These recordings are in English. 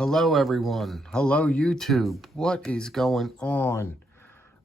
Hello everyone. Hello YouTube. What is going on?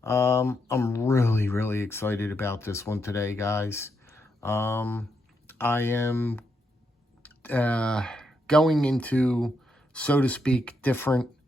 I'm really excited about this one today, guys. I am going into, so to speak,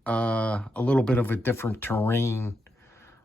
a little bit of a different terrain.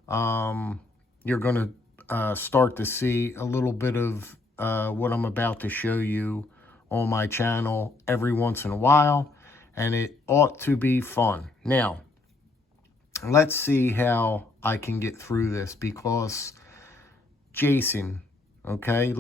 You're going to start to see a little bit of what I'm about to show you on my channel every once in a while, and it ought to be fun. Now, let's see how I can get through this, because Jason, okay,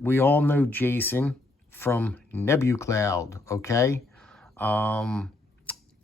we all know Jason from NebuQloud, okay?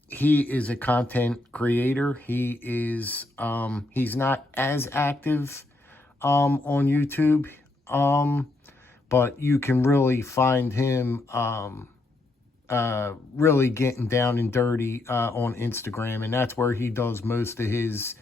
He is a content creator. He is, he's not as active on YouTube, but you can really find him really getting down and dirty on Instagram, and that's where he does most of his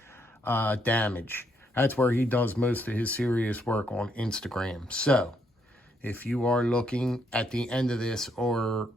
damage. That's where he does most of his serious work, on Instagram. So if you are looking at the end of this, or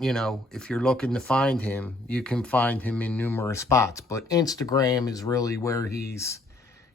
if you're looking to find him, you can find him in numerous spots, but Instagram is really where he's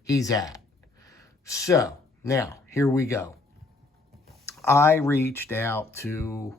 at. So now here we go. I reached out to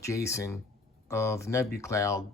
Jason of NebuQloud.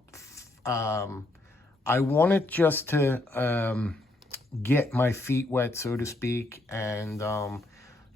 I wanted just to get my feet wet, so to speak, and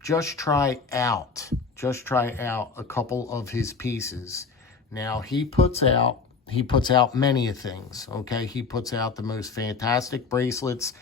just try out a couple of his pieces. Now, he puts out many things, okay? He puts out the most fantastic bracelets.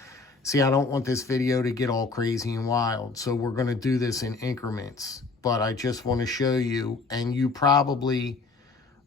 See, I don't want this video to get all crazy and wild, so we're going to do this in increments. But I just want to show you, and you probably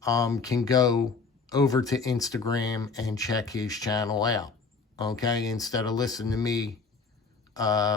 can go over to Instagram and check his channel out, okay? Instead of listening to me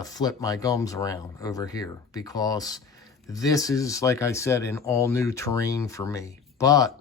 flip my gums around over here, because this is, like I said, an all-new terrain for me. But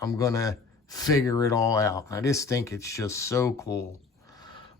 I'm going to figure it all out. I just think it's just so cool.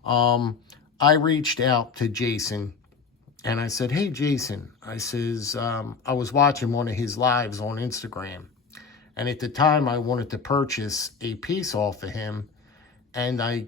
I reached out to Jason, and I said, hey, Jason, I says, I was watching one of his lives on Instagram, and at the time I wanted to purchase a piece off of him, and I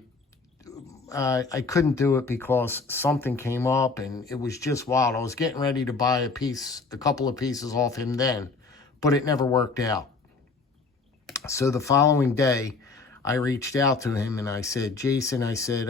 couldn't do it because something came up, and it was just wild. I was getting ready to buy a couple of pieces off him then, but it never worked out. So the following day, I reached out to him and I said, Jason, I said,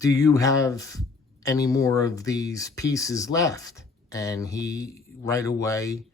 do you have any more of these pieces left? And he right away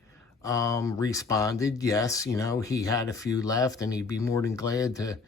responded, yes, he had a few left, and he'd be more than glad to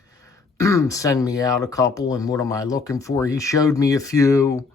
send me out a couple. And what am I looking for? He showed me a few,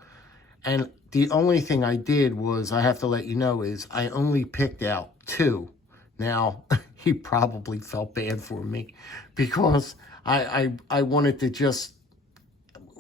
and the only thing I did was, I have to let you know, is I only picked out 2. Now, he probably felt bad for me, because I wanted to just,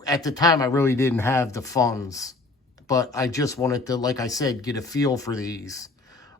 at the time, I really didn't have the funds, but I just wanted to, like I said, get a feel for these.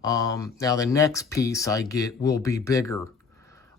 Now, the next piece I get will be bigger,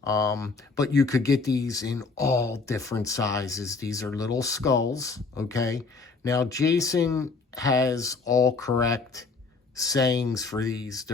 but you could get these in all different sizes. These are little skulls, okay? Now, Jason has all correct sayings for these.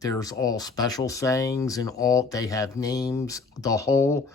There's all special sayings, and they have names, the whole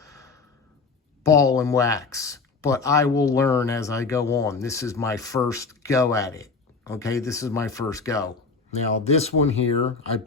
ball and wax. But I will learn as I go on. This is my first go at it, okay? This is my first go. Now, this one here, I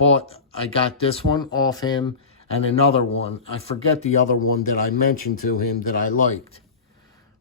got this one off him, and another one. I forget the other one that I mentioned to him that I liked.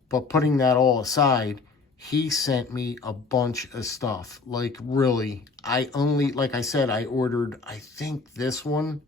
But putting that all aside, he sent me a bunch of stuff. Like, really, like I said, I ordered, I think, this one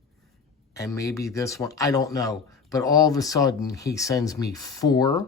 and maybe this one. I don't know. But all of a sudden, he sends me 4.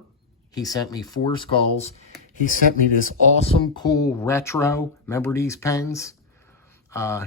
He sent me 4 skulls. He sent me this awesome, cool retro. Remember these pens?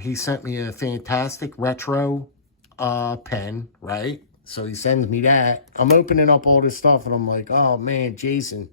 He sent me a fantastic retro pen, right? So he sends me that. I'm opening up all this stuff, and I'm like, oh, man, Jason.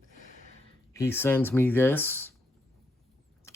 He sends me this,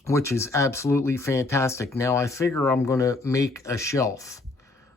which is absolutely fantastic. Now, I figure I'm going to make a shelf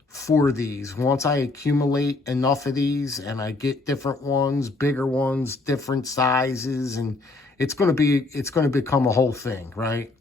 for these. Once I accumulate enough of these, and I get different ones, bigger ones, different sizes, and it's going to become a whole thing, right?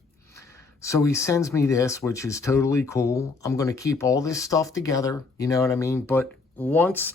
So he sends me this, which is totally cool. I'm going to keep all this stuff together, you know what I mean? But once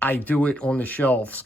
I do it on the shelves,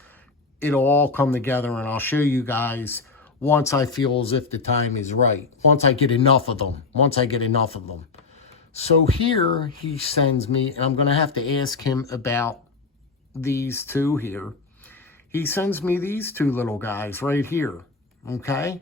it'll all come together, and I'll show you guys once I feel as if the time is right. Once I get enough of them. So here he sends me, and I'm going to have to ask him about these two here. He sends me these two little guys right here. Okay?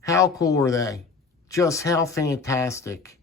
How cool are they? Just how fantastic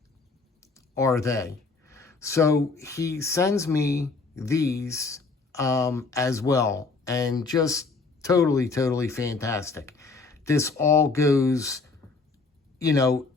are they? So he sends me these as well, and just totally, totally fantastic. This all goes, you know,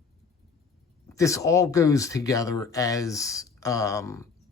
this all goes together as,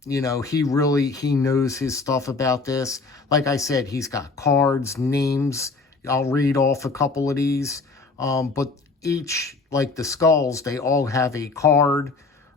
you know, he knows his stuff about this. Like I said, he's got cards, names. I'll read off a couple of these. But each, like the skulls, they all have a card.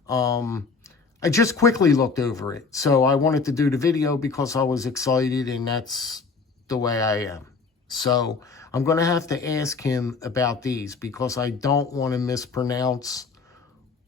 I just quickly looked over it. So I wanted to do the video because I was excited, and that's the way I am. So I'm going to have to ask him about these because I don't want to mispronounce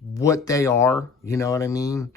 what they are. You know what I mean?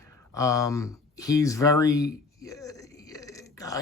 He's very,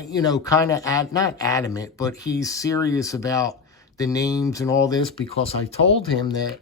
you know, kind of, not adamant, but he's serious about the names and all this, because I told him that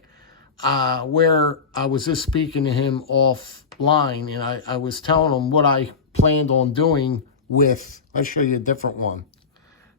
where I was just speaking to him offline, and I was telling him what I planned on doing with, I'll show you a different one.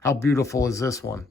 How beautiful is this one?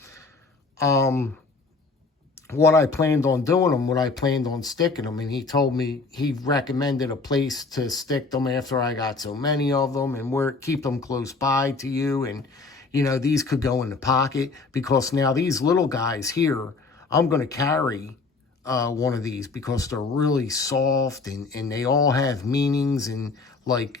What I planned on doing them, what I planned on sticking them, and he told me, he recommended a place to stick them after I got so many of them, and keep them close by to you, and you know, these could go in the pocket, because now these little guys here, I'm going to carry one of these because they're really soft, and they all have meanings and like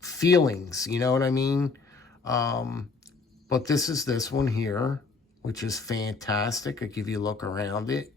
feelings, you know what I mean? But this is this one here, which is fantastic. I'll give you a look around it.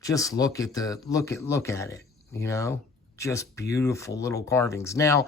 Just look at it, you know, just beautiful little carvings. Now,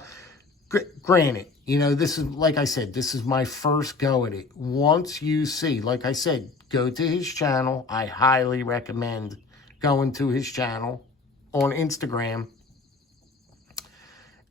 granted, you know, this is, like I said, this is my first go at it. Once you see, like I said, go to his channel. I highly recommend going to his channel on Instagram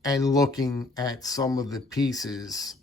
and looking at some of the pieces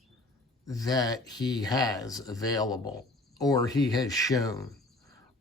that he has available or he has shown.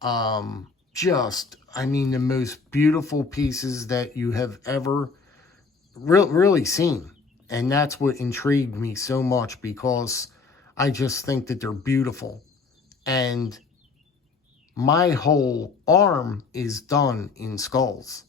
I mean, the most beautiful pieces that you have ever really seen. And that's what intrigued me so much, because I just think that they're beautiful. And my whole arm is done in skulls.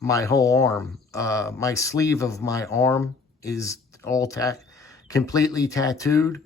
My whole arm. My sleeve of my arm is all completely tattooed.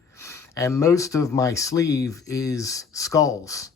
And most of my sleeve is skulls.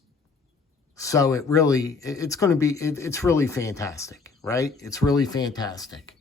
So it's really fantastic, right? It's really fantastic.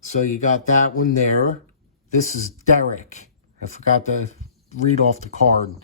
So you got that one there. This is Derek. I forgot to read off the card.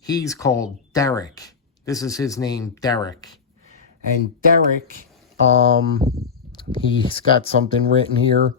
He's called Derek. This is his name, Derek. And Derek, he's got something written here.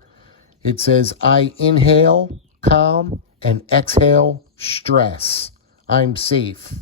It says, I inhale calm and exhale stress. I'm safe.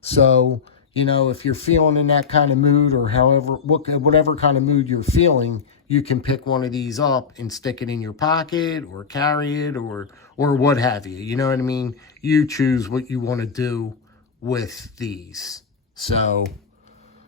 So, you know, if you're feeling in that kind of mood, or whatever kind of mood you're feeling, you can pick one of these up and stick it in your pocket or carry it or what have you. You know what I mean? You choose what you want to do with these. So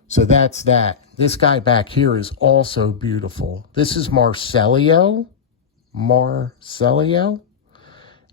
that's that. This guy back here is also beautiful. This is Marcelio.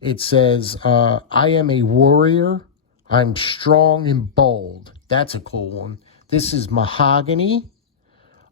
It says, I am a warrior. I'm strong and bold. That's a cool one. This is Mahogany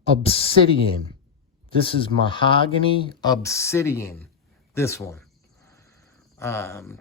Obsidian. This one.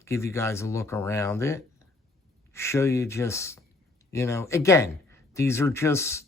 Give you guys a look around it. Show you just, you know, again, these are just,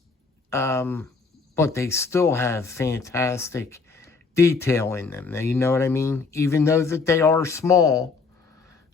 but they still have fantastic detail in them. Now, you know what I mean? Even though that they are small,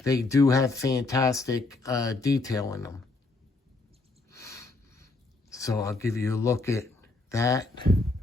they do have fantastic detail in them. So I'll give you a look at that.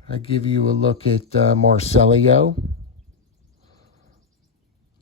I'll give you a look at Marcelio.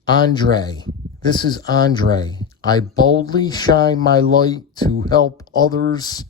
Andre. This is Andre. I boldly shine my light to help others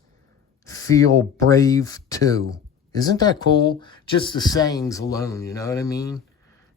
feel brave too. Isn't that cool? Just the sayings alone, you know what I mean?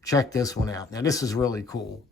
Check this one out. Now, this is really cool.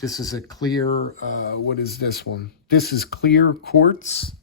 This is a clear, what is this one? This is clear quartz.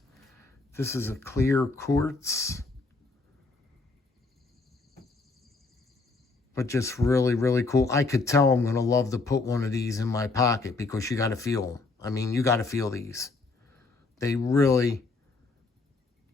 This is a clear quartz. But just really, really cool. I could tell I'm going to love to put one of these in my pocket because you got to feel them. I mean, you got to feel these. They really,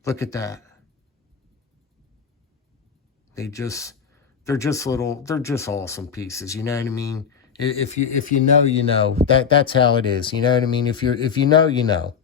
look at that. They're just little, they're just awesome pieces. You know what I mean? If you know, you know. That's how it is. You know what I mean? If you know, you know.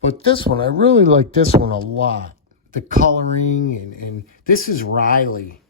But this one, I really like this one a lot. The coloring and this is Riley.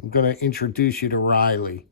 I'm going to introduce you to Riley.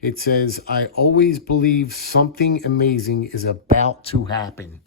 It says, I always believe something amazing is about to happen.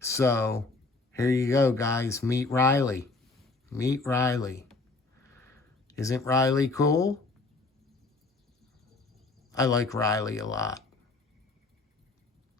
So, here you go, guys. Meet Riley. Meet Riley. Isn't Riley cool? I like Riley a lot.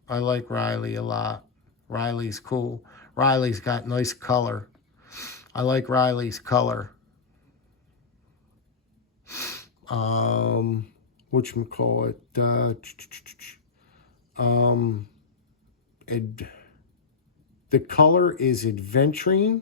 I like Riley a lot. Riley's cool. Riley's got nice color. I like Riley's color. Whatchamacallit, the color is Adventurine,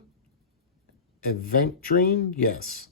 yes.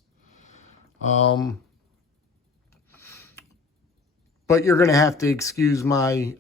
But you're going to have to excuse my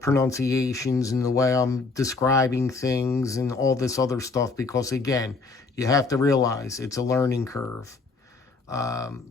pronunciations and the way I'm describing things and all this other stuff because, again, you have to realize it's a learning curve.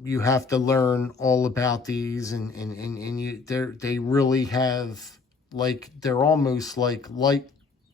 You have to learn all about these, and they really have, like, they're almost like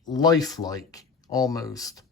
lifelike, almost.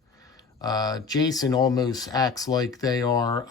Jason almost acts like they are,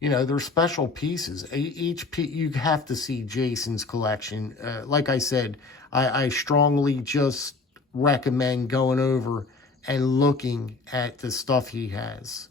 you know, they're special pieces. Each piece, you have to see Jason's collection. Like I said, I strongly just recommend going over and looking at the stuff he has.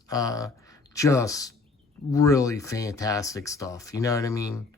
Just really fantastic stuff. You know what I mean?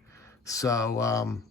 So,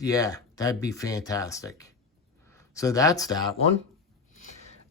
yeah, that'd be fantastic. So that's that one.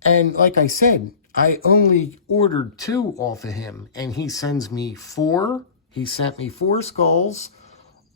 And like I said, I only ordered 2 off of him, and he sends me 4. He sent me 4 skulls,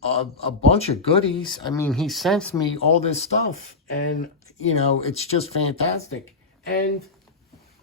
a bunch of goodies. I mean, he sends me all this stuff, and, you know, it's just fantastic. And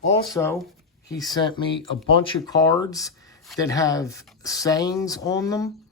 also, he sent me a bunch of cards that have sayings on them,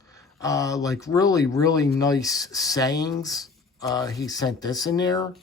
like really, really nice sayings. He sent this in there.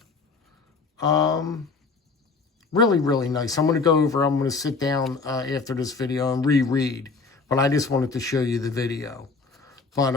Really, really nice. I'm going to go over, I'm going to sit down after this video and reread. But I just wanted to show you the video. But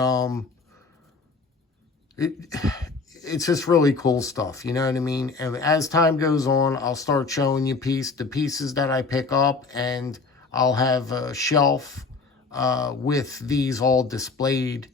it's just really cool stuff, you know what I mean? And as time goes on, I'll start showing you the pieces that I pick up, and I'll have a shelf with these all displayed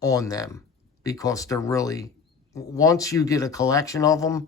on them, because they're really, once you get a collection of them,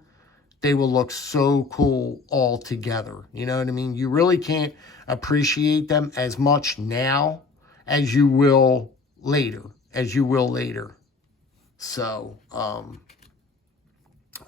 they will look so cool all together. You know what I mean? You really can't appreciate them as much now as you will later, So,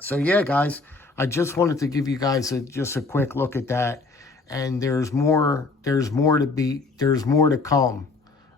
so yeah, guys, I just wanted to give you guys just a quick look at that. And there's more to come.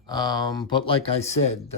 But like I said,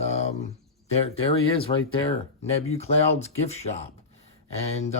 there he is right there, NebuQloud's gift shop. And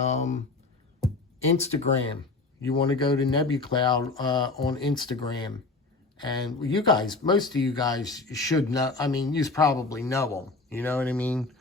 Instagram, you want to go to NebuQloud on Instagram. And you guys, most of you guys should know, I mean, you probably know him, you know what I mean?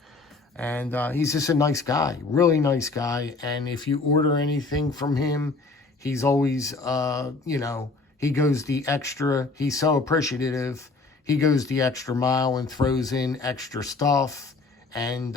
And he's just a nice guy, really nice guy. And if you order anything from him, he's always, you know, he goes the extra, he's so appreciative. He goes the extra mile and throws in extra stuff. And,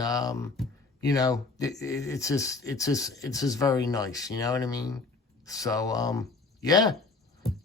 you know, it's just very nice, you know what I mean? So, yeah,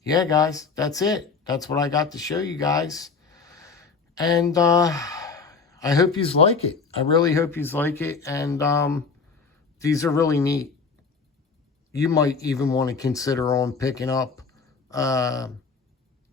guys, that's it. That's what I got to show you guys. And, I hope you like it. I really hope you like it. And, these are really neat. You might even want to consider on picking up, 1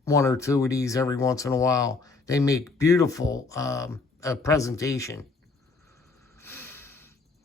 or 2 of these every once in a while. They make beautiful, presentation.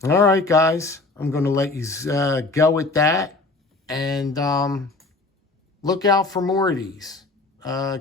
All right, guys, I'm going to let you go with that. And look out for more of these.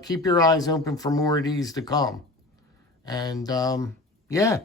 Keep your eyes open for more of these to come. And yeah,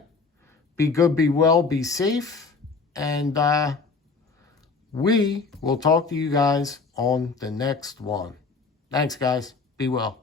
Be good, be well, be safe. And we will talk to you guys on the next one. Thanks, guys. Be well.